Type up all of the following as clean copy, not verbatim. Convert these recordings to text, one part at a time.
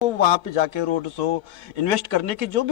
को वहां पे जाके रोड शो इन्वेस्ट करने की जो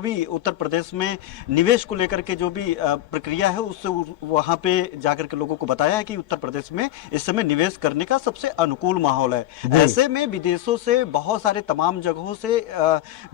भी उत्तर प्रदेश में निवेश को लेकर के जो भी प्रक्रिया है उससे वहां पे जाकर के लोगों को बताया है कि उत्तर प्रदेश में इस समय निवेश करने का सबसे अनुकूल माहौल है। ऐसे में विदेशों से बहुत सारे तमाम जगहों से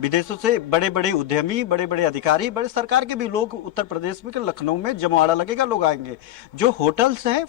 विदेशों से बड़े बड़े उद्यमी, बड़े बड़े अधिकारी, बड़े सरकार के भी लोग उत्तर प्रदेश में, लखनऊ में जमवाड़ा लगेगा, लोग आएंगे। जो होटल्स हैं,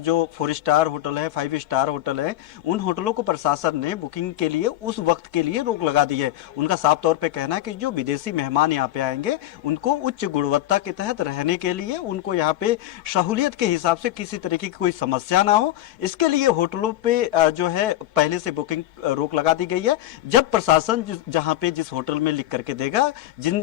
जो 4 स्टार होटल है, 5 स्टार होटल है, उन होटलों को प्रशासन ने बुकिंग के लिए उस वक्त के लिए रोक लगा दी है। उनका साफ तौर पे कहना है कि जो विदेशी मेहमान यहाँ पे आएंगे उनको उच्च गुणवत्ता के तहत रहने के लिए, उनको यहाँ पे सहूलियत के हिसाब से किसी तरीके की कोई समस्या ना हो, इसके लिए होटलों पे जो है पहले से बुकिंग रोक लगा दी गई है। जब प्रशासन जहाँ पे जिस होटल में लिख करके देगा, जिन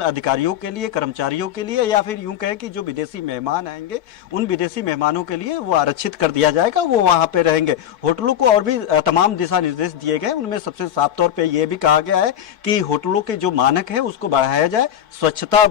अधिकारियों के लिए, कर्मचारियों के लिए, या फिर यूं कहे कि जो विदेशी मेहमान आएंगे उन विदेशी मेहमानों के लिए वो आरक्षित कर दिया जाएगा, वो वहां पे रहेंगे। होटलों को और भी तमाम दिशा निर्देश दिए गए, उनमें सबसे साफ तौर पे ये भी कहा गया है कि होटलों के जो मानक है उसको बढ़ाया जाए, स्वच्छता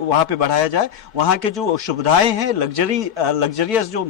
वहां पे बढ़ाया जाए, वहां के जो सुविधाएं हैं, लग्जरियस जो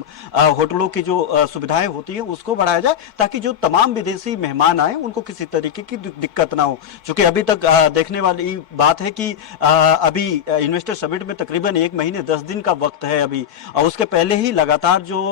होटलों की जो सुविधाएं होती है उसको बढ़ाया जाए, ताकि जो तमाम विदेशी मेहमान आए उनको किसी तरीके की दिक्कत ना हो। क्योंकि अभी तक देखने वाली बात है कि अभी इन्वेस्टर समिट में तकरीबन 1 महीने 10 दिन का वक्त है अभी, और उसके पहले ही लगातार जो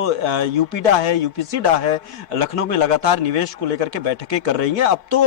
यूपीडा है, यूपीसीडा है, लखनऊ में लगातार निवेश को लेकर के बैठकें कर रही हैं। अब तो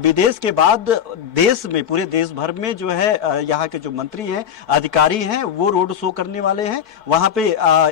विदेश के बाद देश में, पूरे देश भर में जो है यहाँ के जो मंत्री हैं, अधिकारी हैं, वो रोड शो करने वाले हैं। वहां पे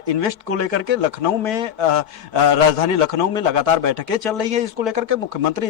इन्वेस्ट को लेकर के लखनऊ में, राजधानी लखनऊ में लगातार बैठकें चल रही है। इसको लेकर के मुख्यमंत्री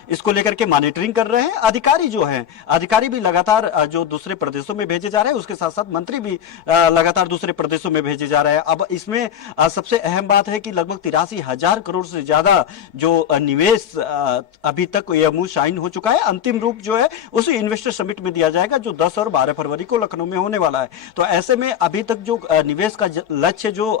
इसको लेकर के मॉनिटरिंग कर रहे हैं। अधिकारी जो हैं, अधिकारी भी लगातार जो दूसरे प्रदेशों में भेजे जा रहे हैं, उसके साथ साथ मंत्री भी लगातार दूसरे प्रदेशों में भेजे जा रहे हैं। अब इसमें सबसे अहम बात है कि लगभग 83,000 करोड़ से ज्यादा जो निवेश अभी तक एमओयू साइन हो चुका है। अंतिम रूप जो है उसे इन्वेस्टर समिट में दिया जाएगा, जो 10 और 12 फरवरी को लखनऊ में होने वाला है। तो ऐसे में अभी तक जो निवेश का लक्ष्य जो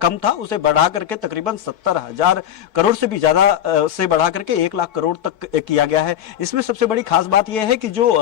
कम था, उसे बढ़ा करके तकरीबन 70,000 करोड़ से भी ज्यादा से बढ़ा करके 1 लाख करोड़ तक किया गया है। इसमें सबसे बड़ी खास बात यह है कि जो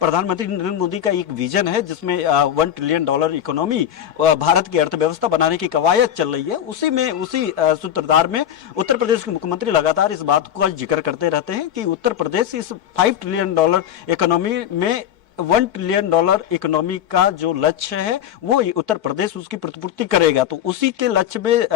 प्रधानमंत्री नरेंद्र मोदी का एक विजन है, जिसमें $1 ट्रिलियन इकोनॉमी, भारत की अर्थव्यवस्था बनाने की कवायद चल रही है, उसी सूत्रधार में उत्तर प्रदेश के मुख्यमंत्री लगातार इस बात का जिक्र करते रहते हैं कि उत्तर प्रदेश इस $5 ट्रिलियन इकोनॉमी में $1 ट्रिलियन इकोनॉमी का जो लक्ष्य है वो उत्तर प्रदेश उसकी प्रतिपूर्ति करेगा। तो उसी के लक्ष्य में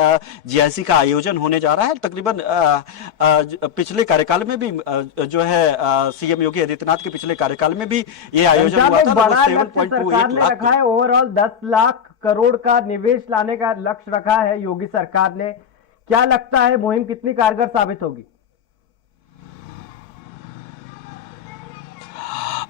जीआईसी का आयोजन होने जा रहा है। तकरीबन पिछले कार्यकाल में भी जो है सीएम योगी आदित्यनाथ के पिछले कार्यकाल में भी ये आयोजन हुआ था। सरकार ने रखा है ओवरऑल 10 लाख करोड़ का निवेश लाने का लक्ष्य रखा है योगी सरकार ने। क्या लगता है मुहिम कितनी कारगर साबित होगी?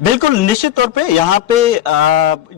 बिल्कुल निश्चित तौर पे यहाँ पे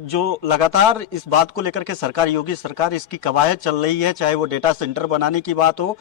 जो लगातार इस बात को लेकर के सरकार, योगी सरकार, इसकी कवायद चल रही है, चाहे वो डेटा सेंटर बनाने की बात हो,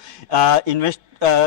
इन्वेस्ट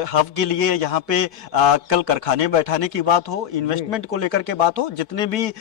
हब के लिए यहाँ पे कल कारखाने बैठाने की बात हो, इन्वेस्टमेंट को लेकर के बात हो, जितने भी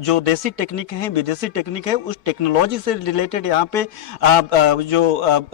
जो देसी टेक्निक है, विदेशी टेक्निक है, उस टेक्नोलॉजी से रिलेटेड यहाँ पे जो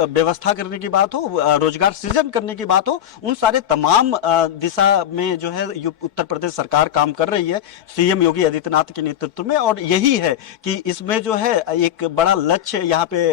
व्यवस्था करने की बात हो, रोजगार सृजन करने की बात हो, उन सारे तमाम दिशा में जो है उत्तर प्रदेश सरकार काम कर रही है सीएम योगी आदित्यनाथ के नेतृत्व में। और यही है कि इसमें जो है एक बड़ा लक्ष्य यहाँ पे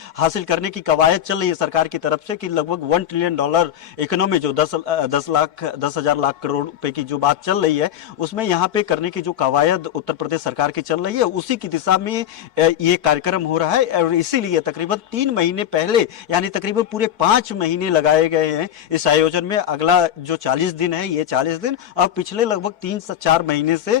हासिल करने की कवायद चल रही है सरकार की तरफ से, कि लगभग $1 ट्रिलियन इकोनॉमी जो 10,000 लाख करोड़ रुपए की जो बात चल रही है, उसमें यहाँ पे करने की जो कवायद उत्तर प्रदेश सरकार की चल रही है, उसी की दिशा में ये कार्यक्रम हो रहा है। और इसीलिए तकरीबन 3 महीने पहले, यानी तकरीबन पूरे 5 महीने लगाए गए हैं इस आयोजन में। अगला जो 40 दिन है, ये 40 दिन, और पिछले लगभग 3 से 4 महीने से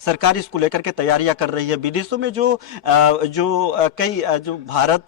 सरकार इसको लेकर के तैयारियां कर रही है। विदेशों में जो कई जो भारत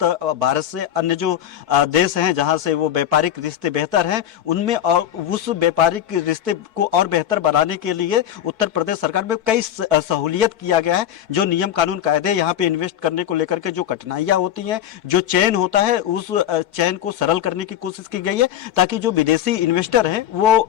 से अन्य जो देश हैं, जहां से वो व्यापारिक रिश्ते बेहतर हैं, उनमें और उस व्यापारिक रिश्ते को और बेहतर बनाने के लिए उत्तर प्रदेश सरकार में कई सहूलियत किया गया है। जो नियम कानून कायदे यहाँ पे इन्वेस्ट करने को लेकर के जो कठिनाइयां होती हैं, जो चेन होता है, उस चेन को सरल करने की कोशिश की गई है, ताकि जो विदेशी इन्वेस्टर हैं वो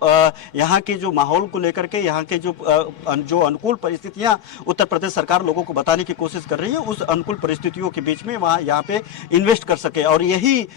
यहाँ के जो माहौल को लेकर के, यहाँ के जो अनुकूल परिस्थितियां उत्तर प्रदेश सरकार लोगों को बताने की कोशिश कर रही है, उस अनुकूल परिस्थितियों के बीच में वहां यहाँ पे इन्वेस्ट कर सके। और यही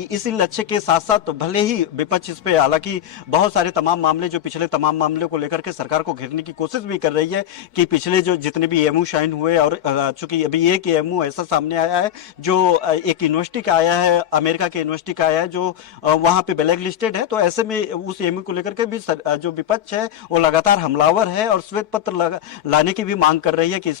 इसी लक्ष्य के साथ साथ भले ही विपक्ष इस पे हालांकि बहुत सारे तमाम मामले जो पिछले तमाम मामलों को लेकर के सरकार को घेरने की कोशिश भी कर रही है कि पिछले जो जितने भी एमओ साइन हुए, और चूंकि अभी एक एमओ ऐसा सामने आया है जो एक यूनिवर्सिटी का आया है, अमेरिका के यूनिवर्सिटी का आया है, जो वहां पे ब्लैक लिस्टेड है। तो ऐसे में उस एमओ को लेकर के भी जो विपक्ष है वो लगातार हमलावर है और श्वेत पत्र लाने की भी मांग कर रही है कि इस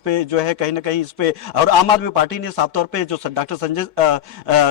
पे जो है कहीं ना कहीं इस पे, और आम आदमी पार्टी ने साफ तौर पे जो डॉक्टर संजय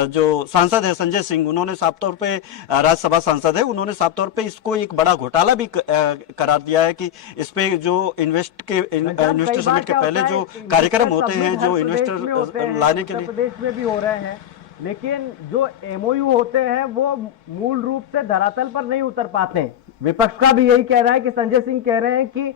जो सांसद है संजय सिंह, उन्होंने साफ तौर पे राज्यसभा सांसद है, उन्होंने साफ तौर पे इसको एक बड़ा घोटाला भी करार दिया है कि इस पे जो इन्वेस्टर समिट के पहले जो कार्यक्रम होते हैं, जो इन्वेस्टर लाने के लिए प्रदेश में भी हो रहे हैं, लेकिन जो एमओयू होते हैं वो मूल रूप से धरातल पर नहीं उतर पाते। विपक्ष का भी यही कह रहा है कि संजय सिंह कह रहे हैं कि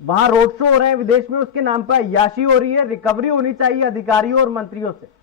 वहां रोड शो हो रहे हैं विदेश में, उसके नाम पर अय्याशी हो रही है, रिकवरी होनी चाहिए अधिकारियों और मंत्रियों से।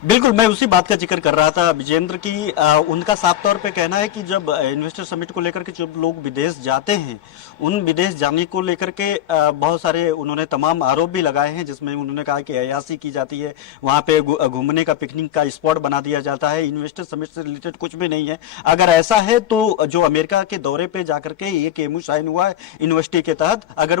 बिल्कुल, मैं उसी बात का जिक्र कर रहा था विजेंद्र की उनका साफ तौर पे कहना है कि जब इन्वेस्टर समिट को लेकर के जब लोग विदेश जाते हैं, उन विदेश जाने को लेकर के बहुत सारे उन्होंने तमाम आरोप भी लगाए हैं, जिसमें उन्होंने कहा कि अय्याशी की जाती है, वहां पे घूमने का पिकनिक का स्पॉट बना दिया जाता है, इन्वेस्टर समिट से रिलेटेड कुछ भी नहीं है। अगर ऐसा है तो जो अमेरिका के दौरे पे जाकर के एक एमओयू साइन हुआ है यूनिवर्सिटी के तहत, अगर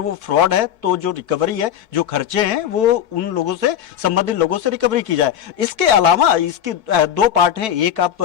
वो फ्रॉड है तो जो रिकवरी है, जो खर्चे हैं, वो उन लोगों से, संबंधित लोगों से रिकवरी की जाए। इसके अलावा इसके दो पार्ट हैं, एक आप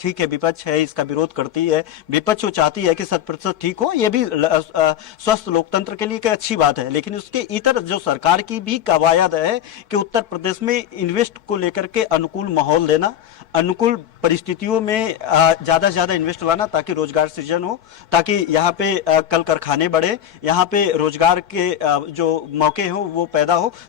ठीक है विपक्ष है इसका विरोध करती है, विपक्ष वो चाहती है कि 100% ठीक हो, ये भी स्वस्थ लोकतंत्र के लिए एक अच्छी बात है, लेकिन उसके इतर जो सरकार की भी कवायद है कि उत्तर प्रदेश में इन्वेस्ट को लेकर के अनुकूल माहौल देना, अनुकूल परिस्थितियों में ज्यादा से ज्यादा इन्वेस्ट लाना ताकि रोजगार सृजन हो, ताकि यहाँ पे कल कारखाने बढ़े, यहाँ पे रोजगार के जो मौके हो वो पैदा हो,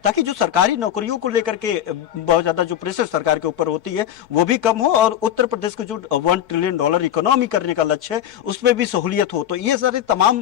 ताकि जो सरकारी नौकरियों को लेकर के बहुत ज्यादा जो प्रेशर सरकार के ऊपर होती है वो भी कम हो, और उत्तर प्रदेश के जो $1 ट्रिलियन इकोनॉमी करने का लक्ष्य है उसमें भी सहूलियत हो। तो ये सारे तमाम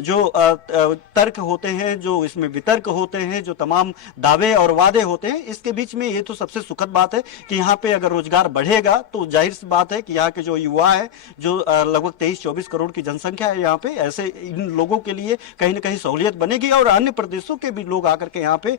जो तर्क होते हैं, जो इसमें वितर्क होते हैं, जो तमाम दावे और वादे होते हैं, इसके बीच में ये तो सबसे सुखद बात है कि यहाँ पे अगर रोजगार बढ़ेगा तो जाहिर सी बात है कि यहाँ के जो युवा है, जो लगभग 23-24 करोड़ की जनसंख्या है यहाँ पे, ऐसे इन लोगों के लिए कहीं ना कहीं सहूलियत बनेगी और अन्य प्रदेशों के भी लोग आकर के यहाँ पे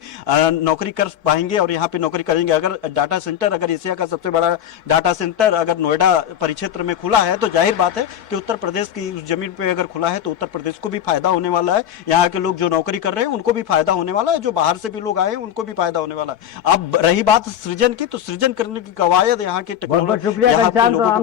नौकरी कर पाएंगे और यहाँ पे नौकरी करेंगे। अगर डाटा सेंटर, अगर एशिया का सबसे बड़ा डाटा सेंटर अगर नोएडा परिक्षेत्र में खुला है तो जाहिर बात है कि उत्तर प्रदेश की उस जमीन पे अगर खुला है तो उत्तर प्रदेश को भी फायदा होने वाला है, यहाँ के लोग जो नौकरी कर रहे हैं उनको भी फायदा होने वाला है, जो बाहर से भी लोग आए हैं उनको भी फायदा होने वाला है। अब रही बात सृजन की, तो सृजन करने की कवायद यहाँ की टेक्नोलॉजी, शुक्रिया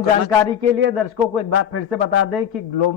जानकारी के लिए। दर्शकों को एक बार फिर से बता दें कि ग्लोबल